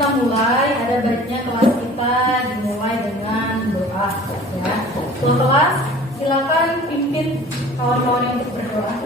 kita mulai, ada baiknya kelas kita dimulai dengan doa ya. Ketua kelas, silakan pimpin kawan-kawan yang untuk berdoa.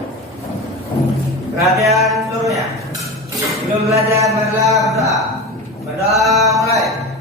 Perhatian seluruhnya. Sebelum belajar marilah berdoa. Berdoa mulai.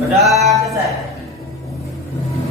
Berdoa selesai.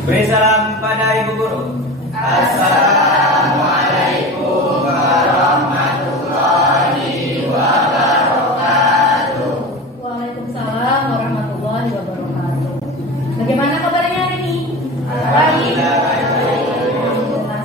Beri salam pada ibu guru. Assalamualaikum warahmatullahi wabarakatuh. Waalaikumsalam warahmatullahi wabarakatuh. Bagaimana kabarnya hari ini? Baik.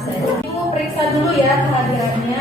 Saya mau periksa dulu ya kehadirannya.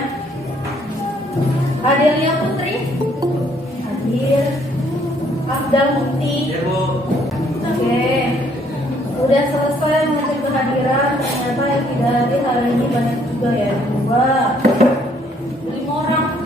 Adelia Putri, hadir. Afdal Mukti. Ya, Bu. Oke. Udah selesai mengecek kehadiran. Ternyata yang tidak hadir hari ini banyak juga ya. 5 orang.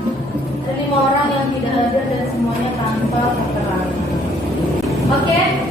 Ada 5 orang yang tidak hadir dan semuanya tanpa keterangan. Oke.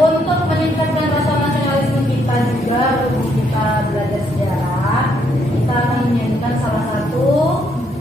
Untuk meningkatkan rasa nasionalisme kita juga, untuk kita belajar sejarah, kita akan menyanyikan salah satu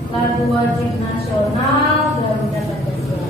lagu wajib nasional Garuda Pancasila.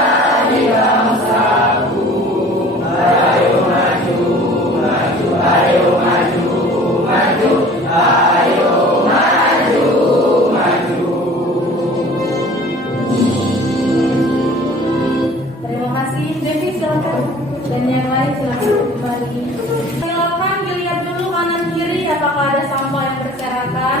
Dan yang lain silakan kembali. Silakan dilihat dulu kanan kiri apakah ada sampah yang berserakan.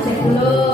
Cek dulu.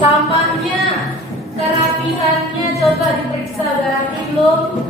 Sampahnya, kerapihannya coba diperiksa berarti belum.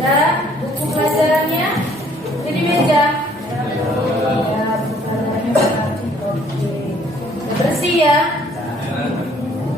Dan buku pelajarannya jadi meja. Ya, buku pelajarannya berarti oke. Bersih ya.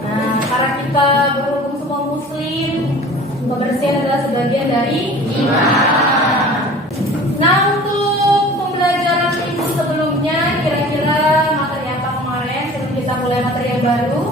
Nah, karena kita berhubung semua muslim, kebersihan adalah sebagian dari iman. Nah, untuk pembelajaran minggu sebelumnya, kira-kira materi apa kemarin sebelum kita mulai materi yang baru?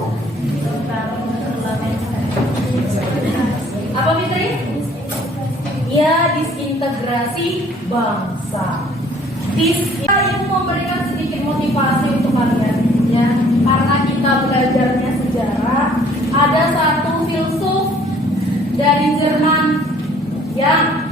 Apa Fitri? Ya, disintegrasi bangsa. Kita ibu memberikan sedikit motivasi untuk kalian ya, karena kita belajarnya sejarah. Ada satu filsuf dari Jerman yang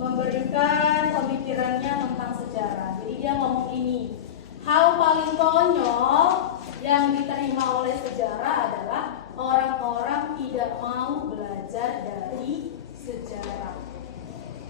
memberikan pemikirannya tentang sejarah. Jadi dia ngomong ini, hal paling konyol yang diterima oleh sejarah adalah orang-orang tidak mau belajar dari sejarah.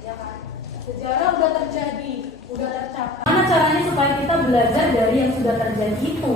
Ya kan? Sejarah udah terjadi, udah tercapai. Mana caranya supaya kita belajar dari yang sudah terjadi itu?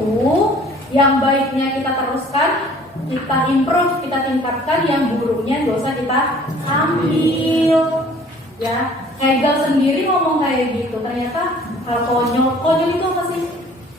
Yang baiknya kita teruskan, kita improve, kita tingkatkan, yang buruknya nggak usah kita ambil. Ya, Hegel sendiri ngomong kayak gitu. Ternyata hal konyol itu apa sih?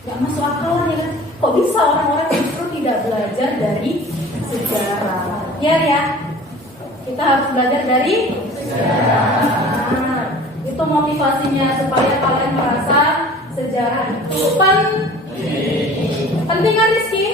Gak masuk akal ya kan? Kok bisa orang-orang justru tidak belajar dari sejarah? Ya, kita harus belajar dari sejarah. Nah, itu motivasinya supaya kalian merasa sejarah itu penting kan Rizky?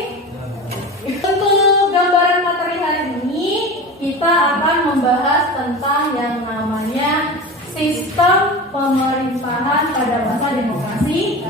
Untuk gambaran materi hari ini, kita akan membahas tentang yang namanya sistem pemerintahan pada masa demokrasi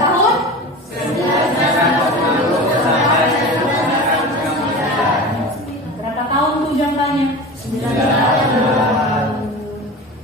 tahun 1949. Berapa tahun tuh jangkanya?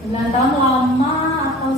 9 tahun lama atau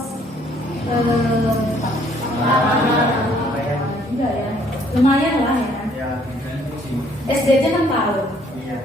enggak ya? Lumayan lah ya. SD aja 6 tahun.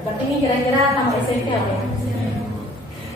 Berarti ini kira-kira tambah SMP ya.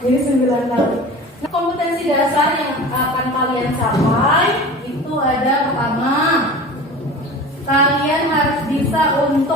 Jadi 9 tahun. Nah, kompetensi dasar yang akan kalian capai itu ada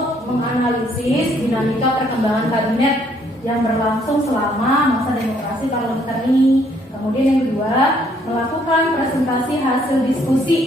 untuk menganalisis dinamika perkembangan kabinet yang berlangsung selama masa demokrasi parlementer ini. Kemudian yang kedua, melakukan presentasi hasil diskusi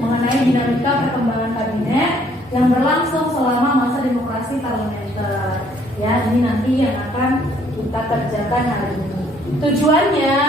mengenai dinamika perkembangan kabinet yang berlangsung selama masa demokrasi parlementer. Ya, ini nanti yang akan kita kerjakan hari ini. Tujuannya,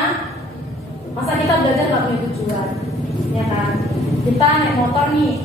masa kita belajar nggak punya tujuan, ya kan? Kita naik motor nih,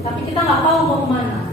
tapi kita nggak tahu mau kemana.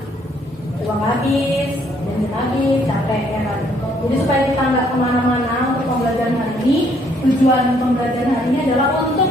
Uang habis, bensin habis, capek, ya kan? Jadi supaya kita nggak kemana-mana untuk pembelajaran hari ini, tujuan pembelajaran hari ini adalah untuk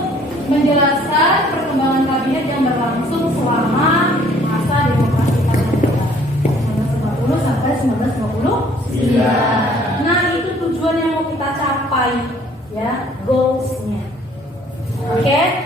menjelaskan perkembangan kabinet yang berlangsung selama masa demokrasi parlementer 1950 sampai 1959. Nah, itu tujuan yang mau kita capai, ya, goals-nya. Oke?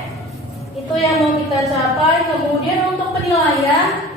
Itu yang mau kita capai. Kemudian untuk penilaian,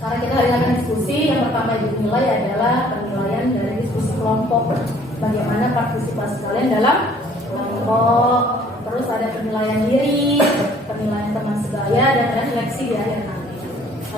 karena kita hari akan diskusi, yang pertama yang dinilai adalah penilaian dari diskusi kelompok. Bagaimana partisipasi kalian dalam kelompok. Terus ada penilaian diri, penilaian teman sebaya, dan refleksi di akhir nanti.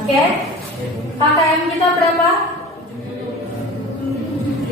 Oke? KKM kita berapa?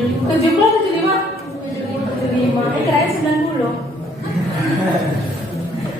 70 atau 75? 75. Kirain 90.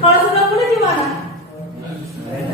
Kalau 90 gimana?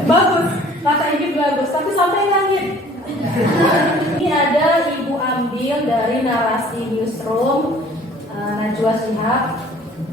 Bagus. Kata ini bagus, tapi sampai langit. Ini ada Ibu ambil dari narasi newsroom Najwa Shihab.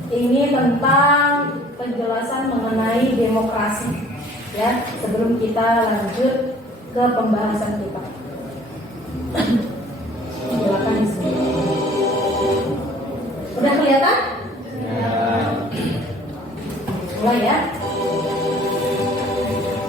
Ini tentang penjelasan mengenai demokrasi. Ya, sebelum kita lanjut ke pembahasan kita. Silakan di sini. Udah kelihatan? Ya. Mulai ya.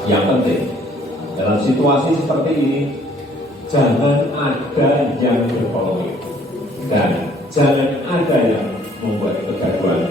Yang penting dalam situasi seperti ini jangan ada yang berpolemik dan jangan ada yang membuat kegaduhan.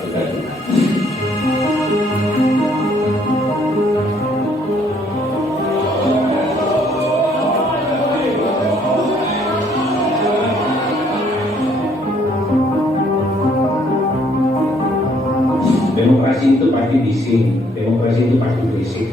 Demokrasi itu pasti bising, demokrasi itu pasti berisik.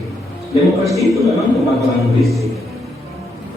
Demokrasi itu memang tempat orang berisik,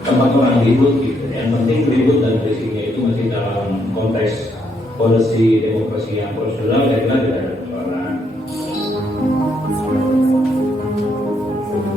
tempat orang ribut gitu. Yang penting ribut dan berisiknya itu masih dalam konteks polisi demokrasi yang prosedural, saya kira tidak ada persoalan.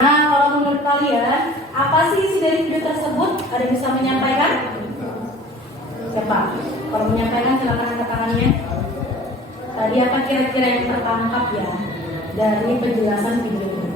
Nah, kalau menurut kalian, apa sih isi dari video tersebut? Ada yang bisa menyampaikan? Siapa? Kalau menyampaikan silakan angkat tangannya. Tadi apa kira-kira yang tertangkap ya dari penjelasan video ini?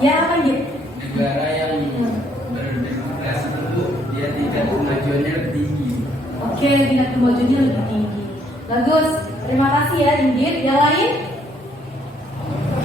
Ya apa gitu? Negara yang berdemokrasi itu dia tingkat kemajuannya lebih tinggi. Oke, tingkat kemajuannya lebih tinggi. Bagus, terima kasih ya Indit. Yang lain?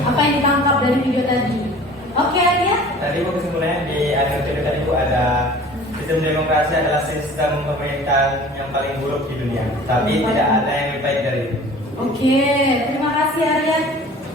Apa yang ditangkap dari video tadi? Oke, Arya? Tadi bu kesimpulannya di akhir video tadi bu ada sistem demokrasi adalah sistem pemerintahan yang paling buruk di dunia, tapi tidak ada yang lebih baik dari itu. Oke, terima kasih Arya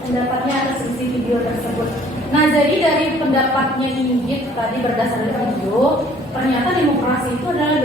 pendapatnya atas isi video tersebut. Nah, jadi dari pendapatnya Indit tadi berdasarkan video, ternyata demokrasi itu adalah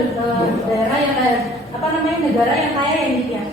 daerah yang negara yang kaya ya Indit ya.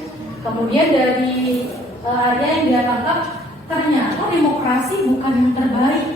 Kemudian dari Arya yang dia tangkap, ternyata demokrasi bukan yang terbaik,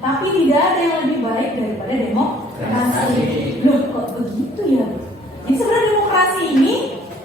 tapi tidak ada yang lebih baik daripada demokrasi. Loh, kok begitu ya? Jadi sebenarnya demokrasi ini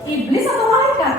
iblis atau malaikat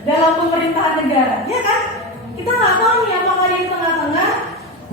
dalam pemerintahan negara, ya kan? Kita nggak tahu nih apakah dia di tengah-tengah,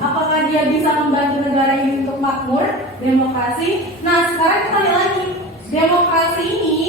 apakah dia bisa membantu negara ini untuk makmur, demokrasi. Nah, sekarang kita lihat lagi, demokrasi ini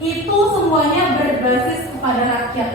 itu semuanya berbasis kepada rakyat.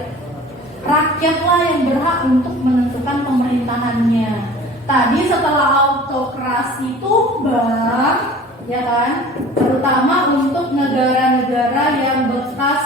Rakyatlah yang berhak untuk menentukan pemerintahannya. Tadi setelah autokrasi tumbang, ya kan, terutama untuk negara-negara yang bekas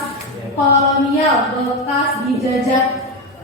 kolonial, bekas dijajah,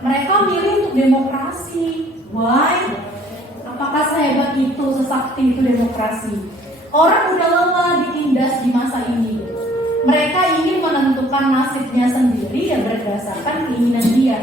mereka milih untuk demokrasi. Why? Apakah sehebat itu, sesakti itu demokrasi? Orang udah lelah ditindas di masa ini. Mereka ingin menentukan nasibnya sendiri ya berdasarkan keinginan dia,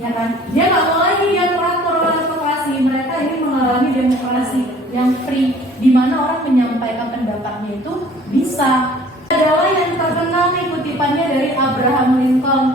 ya kan? Dia nggak mau lagi yang teratur oleh demokrasi. Mereka ingin mengalami demokrasi yang free, di mana orang menyampaikan pendapatnya itu bisa. Adalah yang terkenal nih kutipannya dari Abraham Lincoln.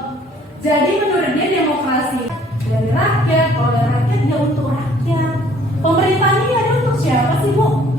Jadi menurut dia demokrasi dari rakyat, oleh rakyat, dia untuk rakyat. Pemerintahan ini ada untuk siapa sih Bu?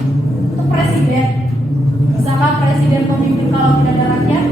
Untuk presiden. pemimpin kalau tidak ada rakyat?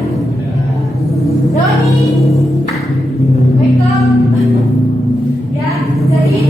Doni, wake up. Ya, jadi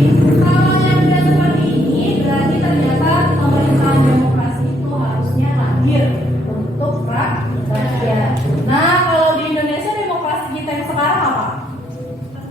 kalau yang tidak seperti ini berarti ternyata pemerintahan demokrasi itu harusnya hadir untuk rakyat. Nah, kalau di Indonesia demokrasi kita yang sekarang apa?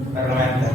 Parlementer.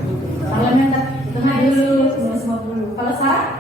Parlementer. Dengar dulu, semua dulu. Kalau sekarang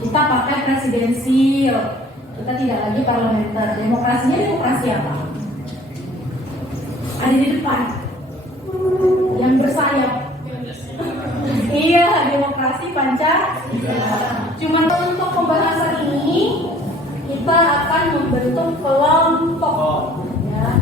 kita pakai presidensil. Kita tidak lagi parlementer. Demokrasinya demokrasi apa? Ada di depan. Yang bersayap. Iya, demokrasi Pancasila. Cuman untuk pembahasan ini kita akan membentuk kelompok. Ya.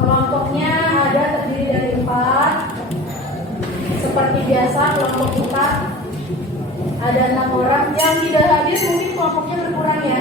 Kelompoknya ada terdiri dari 4. Seperti biasa kelompok kita ada 6 orang. Yang tidak hadir mungkin kelompoknya berkurang ya.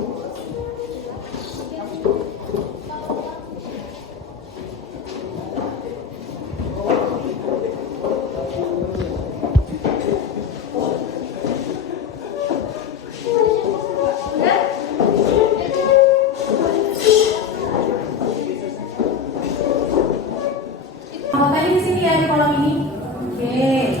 Apakah di sini ya di kolom ini? Oke.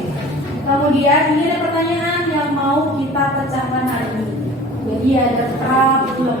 Kemudian ini ada pertanyaan yang mau kita pecahkan hari ini. Jadi ada problem.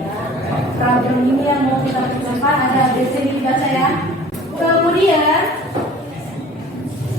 Ya. Problem ini yang mau kita pecahkan ada ABC dibaca ya. Kemudian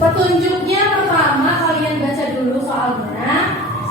petunjuknya pertama kalian baca dulu soalnya.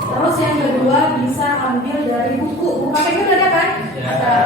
Terus yang kedua bisa ambil dari buku. Buku paket itu ada kan?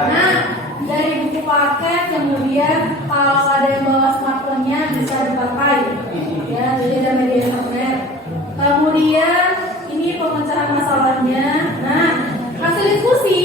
Nah, dari buku paket kemudian kalau ada yang bawa smartphone-nya bisa dipakai. Ya, jadi ada media internet. Kemudian ini pemecahan masalahnya. Nah, hasil diskusi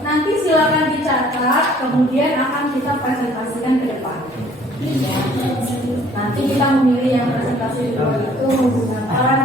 nanti silakan dicatat, kemudian akan kita presentasikan ke depan. Ya. Nanti kita memilih yang presentasi kedua itu menggunakan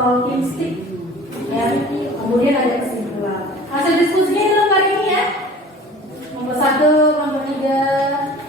talking stick. Ya. Kemudian ada kesimpulan. Hasil diskusinya itu kali ini ya. Nomor 1, nomor 3.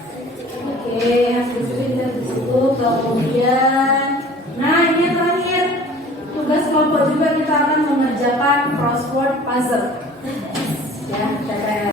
Oke, hasil diskusi kita di situ. Kemudian, nah ini yang terakhir. Tugas kelompok juga kita akan mengerjakan crossword puzzle. Ya, cara.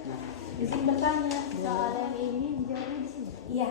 Di sini bertanya soal yang ini dijawabnya di sini. Iya.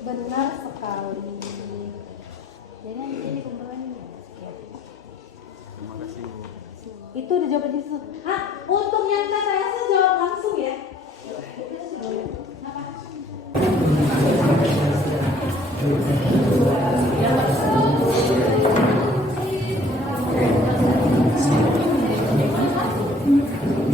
Benar sekali. Jadi di sini kumpulannya. Terima kasih. Itu udah jawab di situ. Untuk yang saya jawab langsung ya.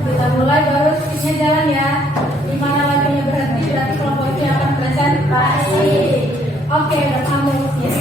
Kita mulai baru speednya jalan ya. Di mana lagunya berhenti berarti kelompok itu yang akan presentasi. Oke, kamu ya.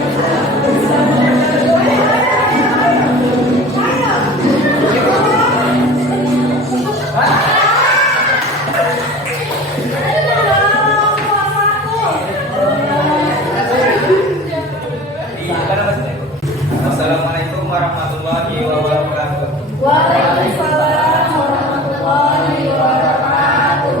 Assalamualaikum warahmatullahi wabarakatuh. Waalaikumsalam warahmatullahi wabarakatuh.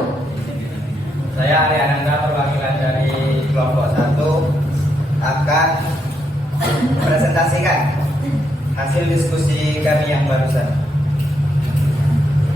Saya Ari Ananda, perwakilan dari kelompok 1 akan presentasikan hasil diskusi kami yang barusan.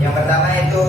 Yang pertama itu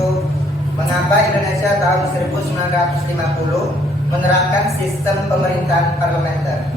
mengapa Indonesia tahun 1950 menerapkan sistem pemerintahan parlementer.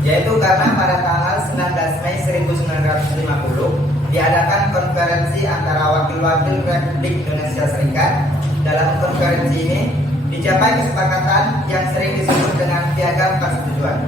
Yaitu karena pada tanggal 19 Mei 1950 diadakan konferensi antara wakil-wakil Republik Indonesia Serikat. Dalam konferensi ini dicapai kesepakatan yang sering disebut dengan Piagam Persetujuan.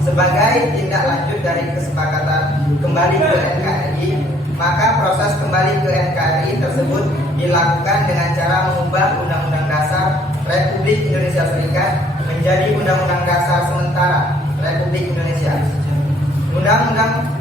Sebagai tindak lanjut dari kesepakatan kembali ke NKRI, maka proses kembali ke NKRI tersebut dilakukan dengan cara mengubah Undang-Undang Dasar Republik Indonesia Serikat menjadi Undang-Undang Dasar Sementara Republik Indonesia.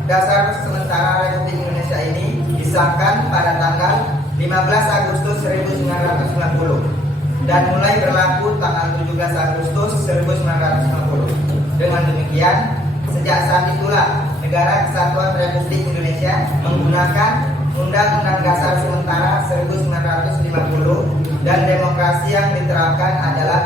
Dasar Sementara Republik Indonesia ini disahkan pada tanggal 15 Agustus 1990 dan mulai berlaku tanggal 17 Agustus 1990. Dengan demikian, sejak saat itulah Negara Kesatuan Republik Indonesia menggunakan Undang-Undang Dasar Sementara 1950 dan demokrasi yang diterapkan adalah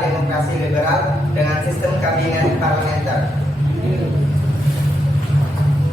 demokrasi liberal dengan sistem kabinet parlementer.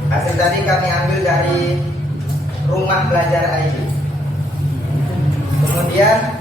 Hasil tadi kami ambil dari Rumah Belajar ID. Kemudian,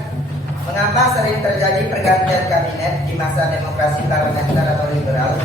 mengapa sering terjadi pergantian kabinet di masa demokrasi parlementer atau liberal?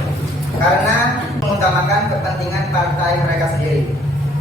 Karena mengutamakan kepentingan partai mereka sendiri.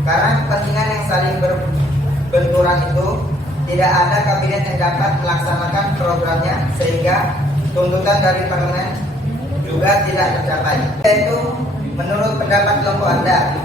Karena kepentingan yang saling berbenturan itu, tidak ada kabinet yang dapat melaksanakan programnya sehingga tuntutan dari parlemen juga tidak tercapai. Yaitu menurut pendapat kelompok Anda,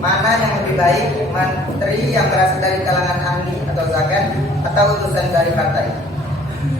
mana yang lebih baik, menteri yang berasal dari kalangan ahli atau zakat atau utusan dari partai?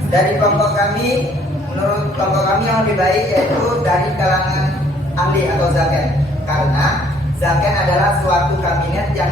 Dari kelompok kami, menurut kelompok kami yang lebih baik yaitu dari kalangan ahli atau zakat, karena zakat adalah suatu kabinet yang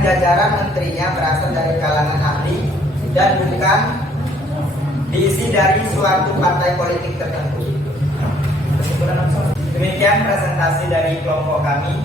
jajaran menterinya berasal dari kalangan ahli dan bukan diisi dari suatu partai politik tertentu. Demikian presentasi dari kelompok kami.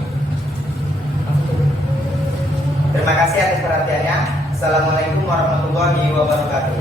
Terima kasih atas perhatiannya. Assalamualaikum warahmatullahi wabarakatuh.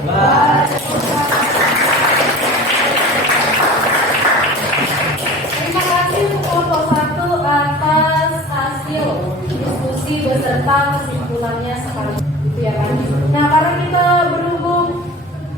Terima kasih untuk kelompok 1 atas hasil diskusi beserta kesimpulannya sekali, gitu ya kan? Nah, karena kita berhubung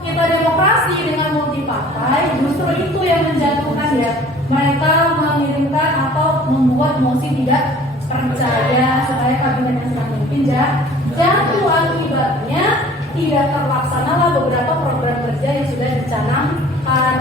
kita demokrasi dengan multi partai, justru itu yang menjatuhkan ya mereka mengirimkan atau membuat mosi tidak percaya supaya kabinet yang sedang memimpin jatuh, akibatnya tidak terlaksanalah beberapa program kerja yang sudah dicanangkan.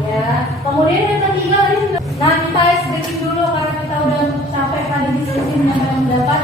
Ya, kemudian yang ketiga ini, nah kita sedikit dulu karena kita udah capek pada diskusi menyampaikan pendapat.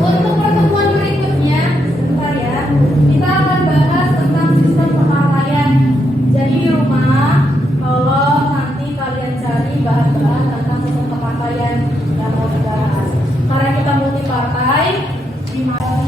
Untuk pertemuan berikutnya, sebentar ya, kita akan bahas tentang sistem kepartaian. Jadi di rumah, kalau nanti kalian cari bahan-bahan tentang sistem kepartaian yang mau dibahas. Karena kita multi partai, di mana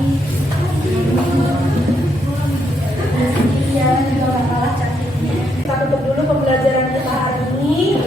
juga gak kalah cantiknya. Kita tutup dulu pembelajaran kita hari ini.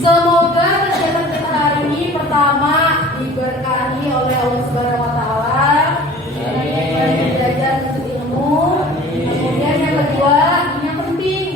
Semoga kegiatan kita hari ini pertama diberkahi oleh Allah Subhanahu wa taala. Kalian belajar untuk ilmu. Kemudian yang kedua, ini yang penting,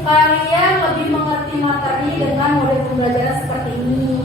kalian lebih mengerti materi dengan model pembelajaran seperti ini.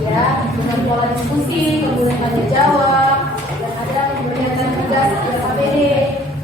Ya, dengan pola diskusi, kemudian tanya jawab, dan ada pemberian tugas ABD,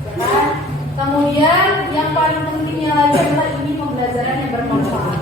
ya kan? Kemudian yang paling pentingnya lagi adalah ini pembelajaran yang bermanfaat.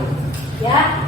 Ya,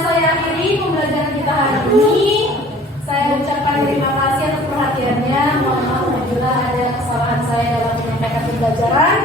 saya akhiri pembelajaran kita hari ini. Saya ucapkan terima kasih atas perhatiannya. Mohon maaf apabila ada kesalahan saya dalam menyampaikan pembelajaran.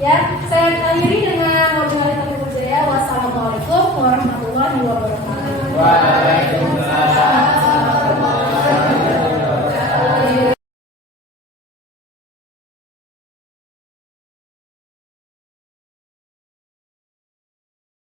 Ya.